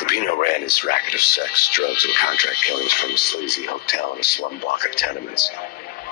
Lupino ran his racket of sex, drugs, and contract killings from a sleazy hotel in a slum block of tenements.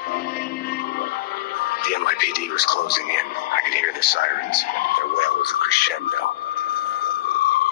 The NYPD was closing in. I could hear the sirens. Their wail was a crescendo.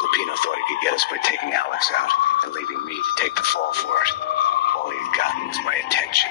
Lupino thought he could get us by taking Alex out and leaving me to take the fall for it. All he had gotten was my attention.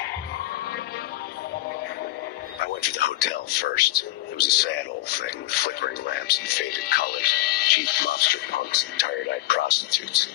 I went for the hotel first. It was a sad old thing with flickering lamps and faded colors, cheap mobster punks and tired-eyed prostitutes.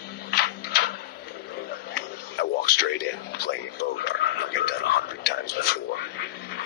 I walked straight in, playing at Bogart like I'd done 100 times before.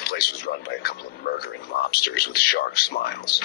The place was run by a couple of murdering mobsters with shark smiles.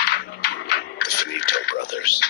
The Finito brothers.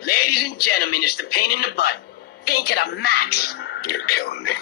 Ladies and gentlemen, it's the pain in the butt. Pain to the max. You're killing me.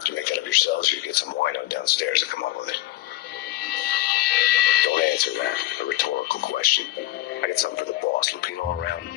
Did you make that up yourselves or you get some wino downstairs to come up with it? Don't answer that. A rhetorical question. I got something for the boss. Lupino around?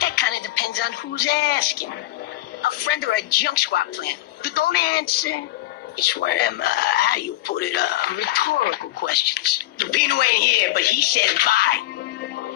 That kind of depends on who's asking. A friend or a junk squad plan. But don't answer. It's one of them, how do you put it, rhetorical questions. Lupino ain't here, but he said bye.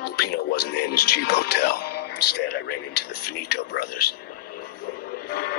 Lupino wasn't in his cheap hotel. Instead, I ran into the Finito brothers.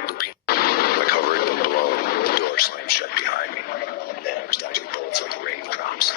Lupino, my cover had been blown. The door slammed shut behind me. And then I was dodging bullets like raindrops.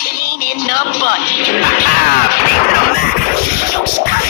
Pain in the butt. Pain in the max. Junk squad.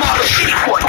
Model City Court.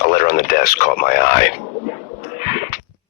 A letter on the desk caught my eye.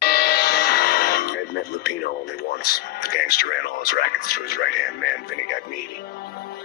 I had met Lupino only once. The gangster ran all his rackets through his right-hand man, Vinny Gagniti.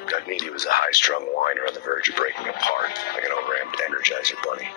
Gagniti was a high-strung whiner on the verge of breaking apart, like an overamped Energizer bunny.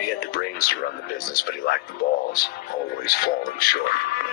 He had the brains to run the business, but he lacked the balls, always falling short,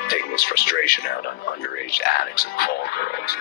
taking his frustration out on underage addicts and call girls.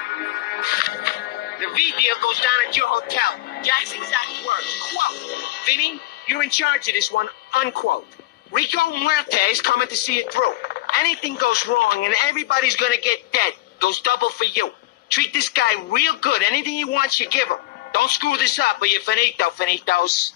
The V deal goes down at your hotel. Jack's exact words. Quote, Vinny, you're in charge of this one, unquote. Rico Muerte's coming to see it through. Anything goes wrong and everybody's gonna get dead. Goes double for you. Treat this guy real good. Anything he wants, you give him. Don't screw this up or you're finito, finitos.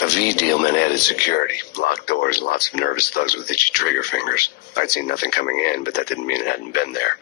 A V deal meant added security, locked doors, and lots of nervous thugs with itchy trigger fingers. I'd seen nothing coming in, but that didn't mean it hadn't been there.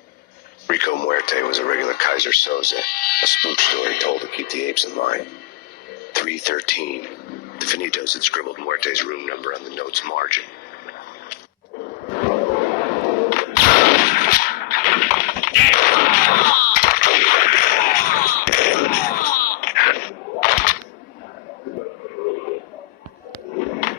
Rico Muerte was a regular Kaiser Soze, a spook story told to keep the apes in line. 313. The Finitos had scribbled Muerte's room number on the note's margin.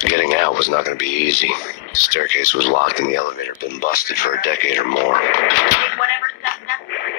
Getting out was not going to be easy. The staircase was locked and the elevator had been busted for a decade or more. Take whatever steps necessary.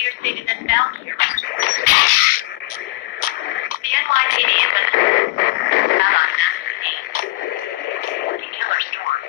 You're stated that Valkyr. The NYPD has been out on master need. Killer storm.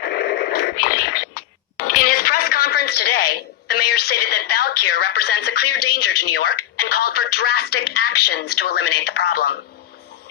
In his press conference today, the mayor stated that Valkyr represents a clear danger to New York and called for drastic actions to eliminate the problem.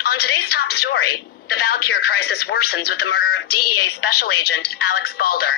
On today's top story, the Valkyr crisis worsens with the murder of DEA Special Agent Alex Balder.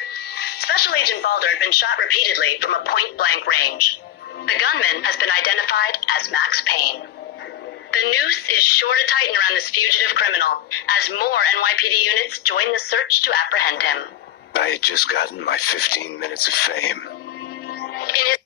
Special Agent Balder had been shot repeatedly from a point-blank range. The gunman has been identified as Max Payne. The noose is sure to tighten around this fugitive criminal as more NYPD units join the search to apprehend him. I had just gotten my 15 minutes of fame. In his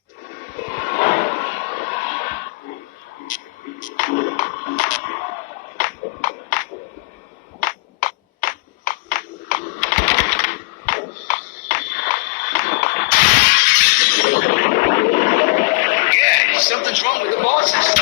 Something's wrong with the bosses.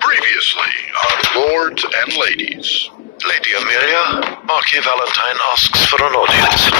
Previously on Lords and Ladies. Lady Amelia, Marquis Valentine asks for an audience.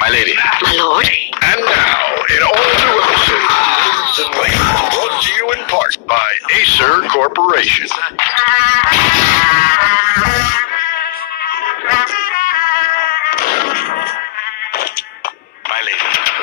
My lady. My lord. And now, in all new episodes, Lords and Ladies, brought to you in part by Acer Corporation.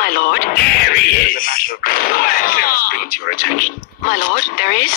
My lord. There he is. It's a matter of great importance I must bring it to your attention. My lord, there is?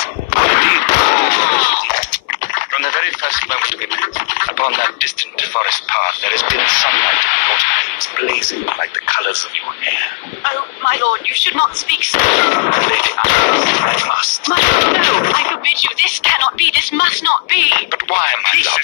From the very first moment we met, upon that distant forest path, there has been sunlight in your eyes, blazing like the colors of your hair. Oh, my lord, you should not speak so. Lady Agnes, I must. My lord, no, I forbid you. This cannot be. This must not be. But why, my love?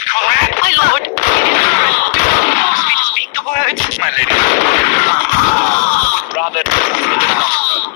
My lord, it is dreadful. Do not force me to speak the words. My lady. Rather.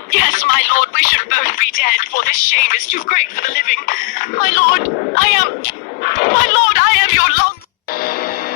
Yes, my lord, we should both be dead, for this shame is too great for the living. My lord, I am your long...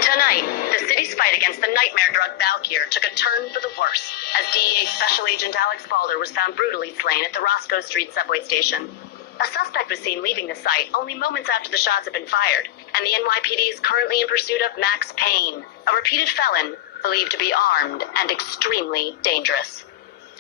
Tonight, the city's fight against the nightmare drug Valkyr took a turn for the worse, as DEA Special Agent Alex Balder was found brutally slain at the Roscoe Street subway station. A suspect was seen leaving the site only moments after the shots had been fired, and the NYPD is currently in pursuit of Max Payne, a repeated felon believed to be armed and extremely dangerous.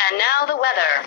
And now the weather.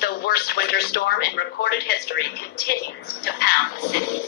The worst winter storm in recorded history continues to pound the city.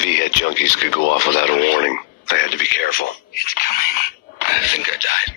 V-head junkies could go off without a warning. I had to be careful. It's coming. I think I died.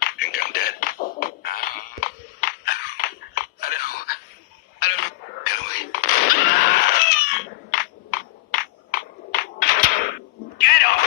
I think I'm dead. I don't know. Get away. Get off!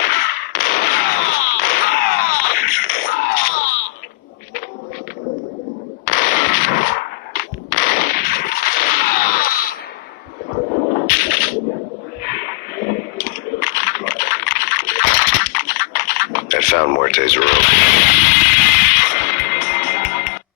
I found Muerte's room.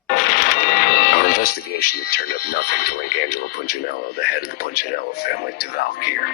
Our investigation had turned up nothing to link Angelo Punchinello, the head of the Punchinello family, to Valkyr.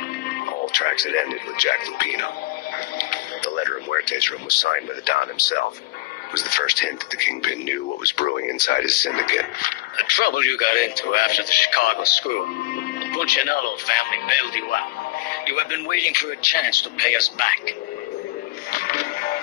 All tracks had ended with Jack Lupino. The letter in Muerte's room was signed by the Don himself. It was the first hint that the Kingpin knew what was brewing inside his syndicate. The trouble you got into after the Chicago screw. The Punchinello family bailed you out. You have been waiting for a chance to pay us back.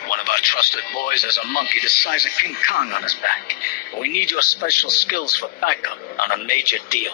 One of our trusted boys has a monkey the size of King Kong on his back. We need your special skills for backup on a major deal.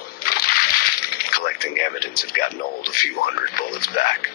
Collecting evidence had gotten old a few hundred bullets back.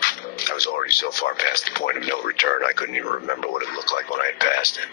I was already so far past the point of no return, I couldn't even remember what it looked like when I had passed it.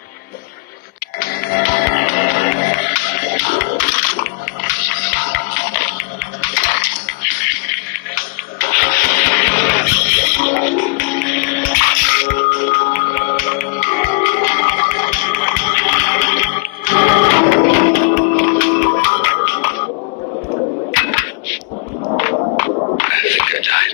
I think I died.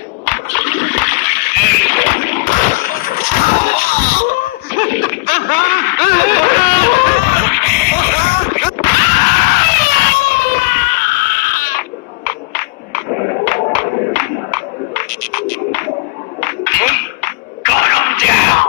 Got him down!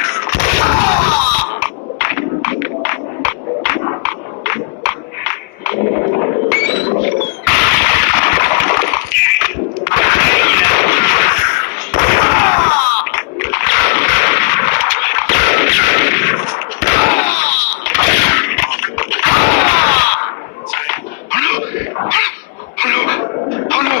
Oh no!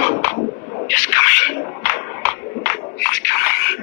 It's coming. It's coming.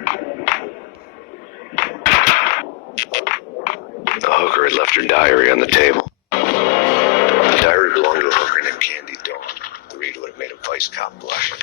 The hooker had left her diary on the table. The diary belonged to a hooker named Candy Dawn. The read would have made a vice cop blush.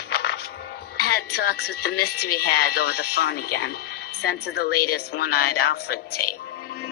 Had talks with the mystery hag over the phone again. Sent to the latest one-eyed Alfred tape.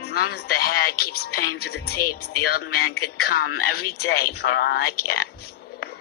As long as the hag keeps paying for the tapes, the old man could come every day for all I care.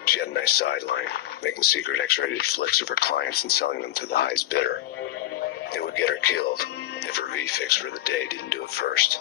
She had a nice sideline, making secret X-rated flicks of her clients and selling them to the highest bidder. It would get her killed if her V-fix for the day didn't do it first.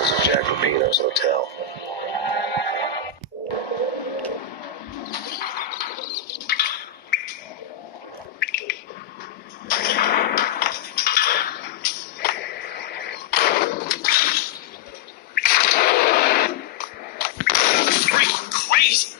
walls of Jack Lupino's hotel. Crazy.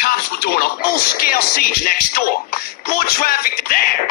Cops were doing a full-scale siege next door. More traffic there.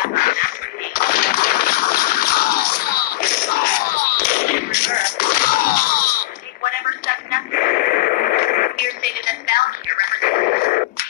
Whatever steps necessary. Here stated that Valkyr represents.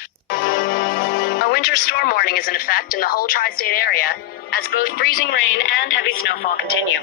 A winter storm warning is in effect in the whole tri-state area, as both freezing rain and heavy snowfall continue.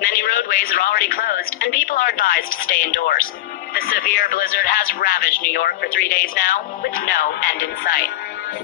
Many roadways are already closed, and people are advised to stay indoors. The severe blizzard has ravaged New York for 3 days now, with no end in sight.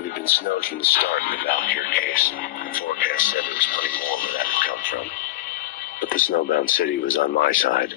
We've been snowed from the start in the Valkyr case. The forecast said there was plenty more where that had come from. But the snowbound city was on my side.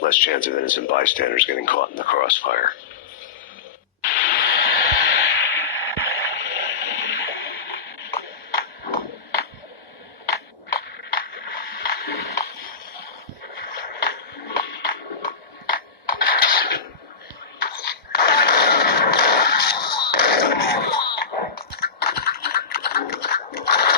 Less chance of innocent bystanders getting caught in the crossfire.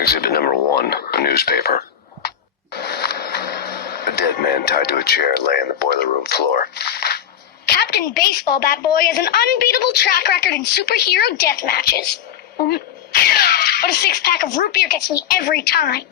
Exhibit number 1, a newspaper. A dead man tied to a chair lay on the boiler room floor. Captain Baseball Bat Boy has an unbeatable track record in superhero death matches. But a 6-pack of root beer gets me every time.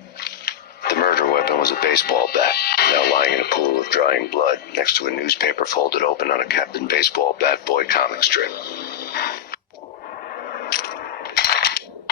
The murder weapon was a baseball bat, now lying in a pool of drying blood next to a newspaper folded open on a Captain Baseball Bat Boy comic strip.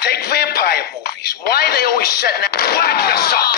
Take vampire movies. Why are they always setting that? Whack this up.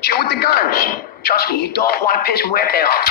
Chill with the guns. Trust me, you don't want to piss Muerte off.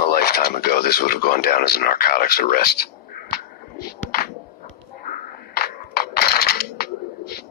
A lifetime ago, this would have gone down as a narcotics arrest.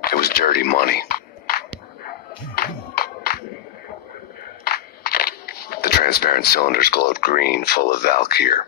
It was dirty money. The transparent cylinders glowed green, full of Valkyr.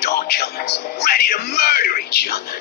Dog killers, ready to murder each other.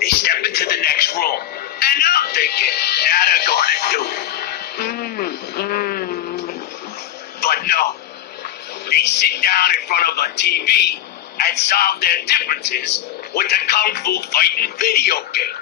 They step into the next room, and I'm thinking, now they're gonna do it. But no, they sit down in front of a TV and solve their differences with a kung fu fighting video game.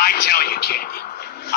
I tell you, Candy,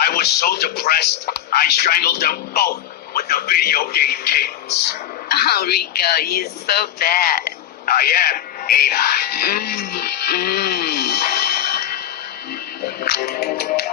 I was so depressed, I strangled them both with the video game cables. Oh, Rico, you're so bad. I am, ain't I?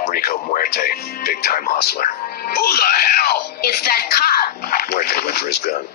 Rico Muerte, big-time hustler. Who the hell? It's that cop. Muerte went for his gun.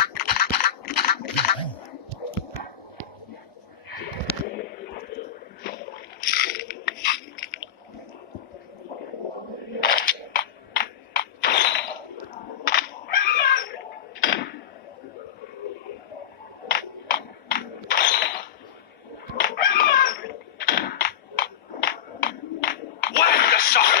Do something.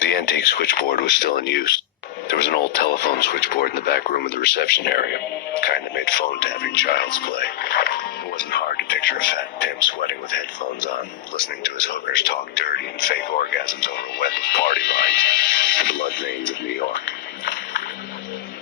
The antique switchboard was still in use. There was an old telephone switchboard in the back room of the reception area, the kind that made phone tapping child's play. It wasn't hard to picture a fat pimp sweating with headphones on, listening to his hookers talk dirty and fake orgasms over a web of party lines, the blood veins of New York.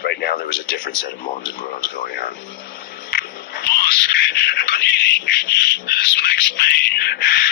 Right now, there was a different set of moans and groans going on. Boss, good evening. This is Max Payne.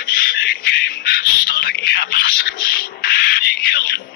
He came, stole a capitalist. He killed him.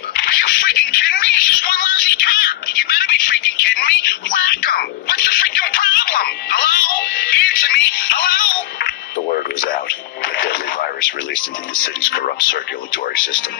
Are you freaking kidding me? It's just one lousy cop. You better be freaking kidding me. Whack him. What's the freaking problem? Hello? Answer me. Hello? The word was out. A deadly virus released into the city's corrupt circulatory system.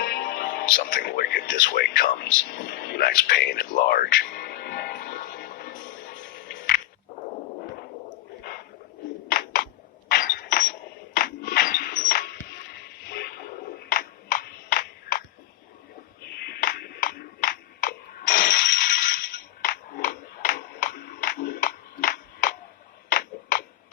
Something wicked this way comes. Max Payne at large.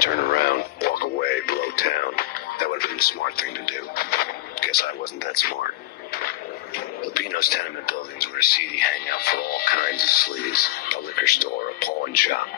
Turn around, walk away, blow town. That would have been the smart thing to do. Guess I wasn't that smart. Lupino's tenement buildings were a seedy hangout for all kinds of sleaze. A liquor store, a pawn shop,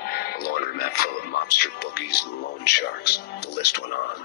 a laundromat full of mobster bookies and loan sharks. The list went on.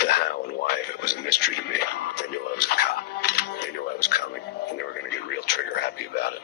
The how and why of it was a mystery to me. They knew I was a cop. They knew I was coming, and they were going to get real trigger happy about it.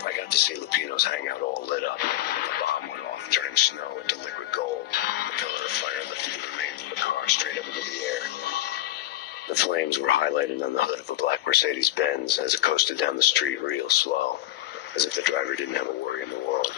I got to see Lupino's hangout all lit up. The bomb went off, turning snow into liquid gold. The pillar of fire lifted the remains of the car straight up into the air. The flames were highlighted on the hood of a black Mercedes-Benz as it coasted down the street real slow, as if the driver didn't have a worry in the world.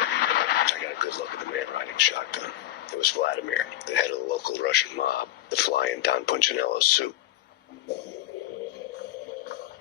I got a good look at the man riding shotgun. It was Vladimir, the head of the local Russian mob, the fly in Don Punchinello's suit.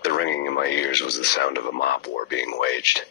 The ringing in my ears was the sound of a mob war being waged.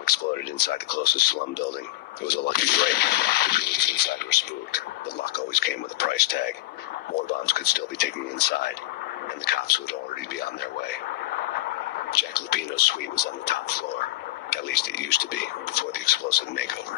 Exploded inside the closest slum building. It was a lucky break. The goons inside were spooked, but luck always came with a price tag. More bombs could still be taken inside, and the cops would already be on their way. Jack Lupino's suite was on the top floor. At least it used to be, before the explosive makeover.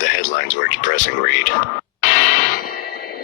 The headlines were a depressing read.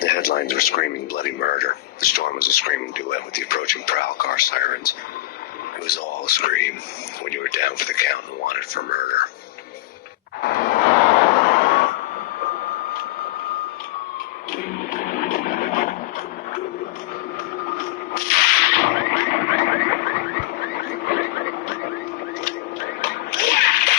The headlines were screaming bloody murder. The storm was a screaming duet with the approaching prowl car sirens. It was all a scream when you were down for the count and wanted for murder.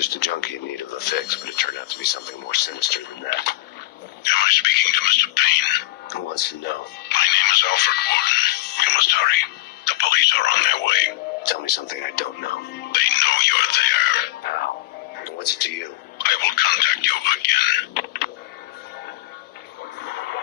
just a junkie in need of a fix, but it turned out to be something more sinister than that. Am I speaking to Mr. Payne? Who wants to know? My name is Alfred Woden. You must hurry. The police are on their way. Tell me something I don't know. They know you're there. How? And what's it to you? I will contact you again.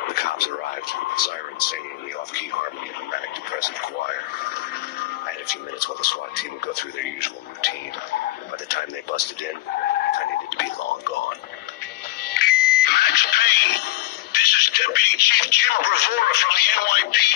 The cops arrived, sirens singing the off-key harmony of a manic-depressive choir. I had a few minutes while the SWAT team would go through their usual routine. By the time they busted in, I needed to be long gone. Max Payne, this is Deputy Chief Jim Bravura from the NYPD.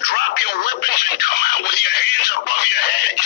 Drop your weapons and come out with your hands above your head.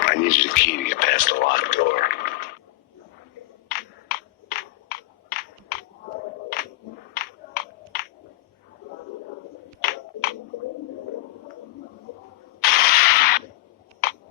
I needed a key to get past the locked door.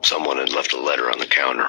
Someone had left a letter on the counter.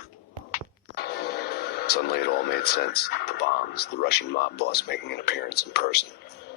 Suddenly it all made sense. The bombs, the Russian mob boss making an appearance in person.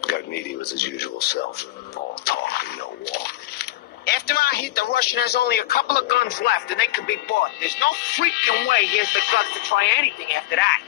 Gagnidi was his usual self. All talk and no walk. After I hit, the Russian has only a couple of guns left, and they can be bought. There's no freaking way he has the guts to try anything after that.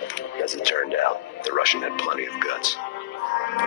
As it turned out, the Russian had plenty of guts.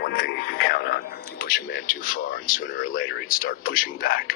One thing you can count on, you push a man too far, and sooner or later he'd start pushing back.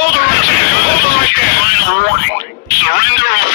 Hold on right there. Hold on right there. Final warning. Surrender or...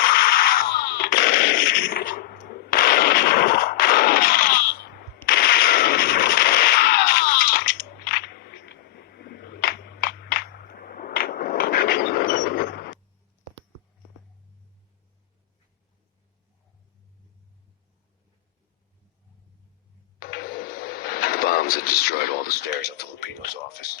The bombs had destroyed all the stairs up to Lupino's office.